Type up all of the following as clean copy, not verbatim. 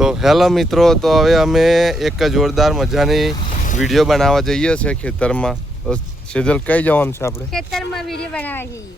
તો હેલો મિત્રો, તો હવે અમે એક જોરદાર મજાની વિડીયો બનાવવા જઈએ છીએ ખેતરમાં. તો સેજલ કઈ જવાનું છે આપણે? ખેતરમાં વિડીયો બનાવવા જઈએ.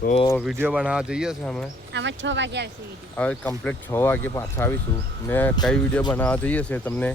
તો વિડીયો બનાવવા જઈએ છીએ અમે. આમાં 6 વાગે આવશે વિડીયો. હવે કમ્પ્લીટ 6 વાગે પાછા આવીશું ને કઈ વિડીયો બનાવવા જઈએ છીએ તમને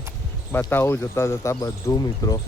બતાવું જતા જતા બધું મિત્રો.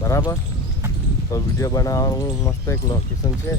બરાબર? તો વિડીયો બનાવવાનું મસ્ત એક લોકેશન છે,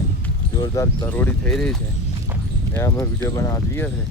જોરદાર દરોડી થઈ રહી છે, એ અમે વિડીયો બનાવવા જઈએ છીએ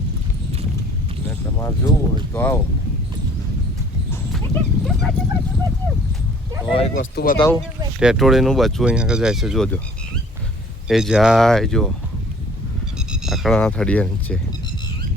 ને તમારે જોવું હોય તો આવો. તો એક વસ્તુ બતાવું, ટેટોડીનું બચ્ચું અહીંયા આગળ જાય છે, જોજો એ જાય, જો આકડાના થડિયા નીચે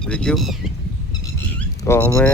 દેખ્યું. તો અમે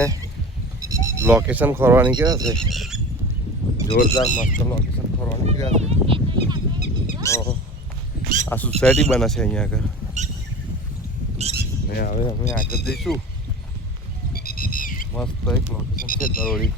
લોકેશન ખોરવા નીકળ્યા છે, જોરદાર મસ્ત લોકેશન ખોરવા નીકળ્યા છે. તો આ સોસાયટી બને છે અહીંયા આગળ ને હવે અમે આગળ જઈશું. મસ્ત એક લોકેશન છે દરોડી.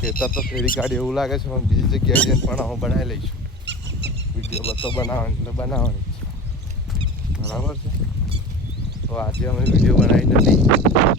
ખેતર તો ફેરી કાઢી એવું લાગે છે, પણ બીજી જગ્યાએ જઈને પણ અમે બનાવી લઈશું. વિડીયો બધો બનાવવાની એટલે બનાવવાની છે, બરાબર છે. તો આજે અમે વિડીયો બનાવી નથી,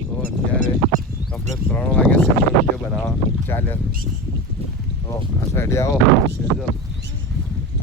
તો અત્યારે કમ્પ્લીટ 3 વાગ્યા છે, અમે વિડીયો બનાવવા ચાલ્યા છે. તો આ સાઈડે આવો,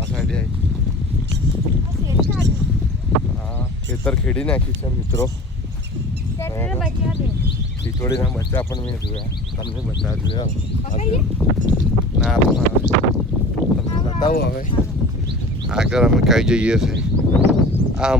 આ સાઈડે આવી. હા, ખેતર ખેડી નાખ્યું છે મિત્રો. ચીચોડીના બચ્ચા પણ મેં જોયા, તમને બચ્ચા જોયા ના પણ તમને બતાવું. હવે આગળ અમે કઈ જઈએ છીએ, આ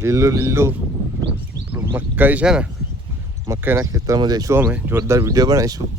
લીલું લીલું મકાઈ છે ને, મકાઈના ખેતરમાં જઈશું અમે, જોરદાર વિડીયો બનાવીશું.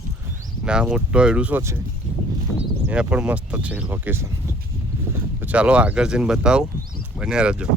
ને આ મોટો એડુસો છે, ત્યાં પણ મસ્ત છે લોકેશન. તો ચાલો આગળ જઈને બતાવું, બન્યા રહેજો.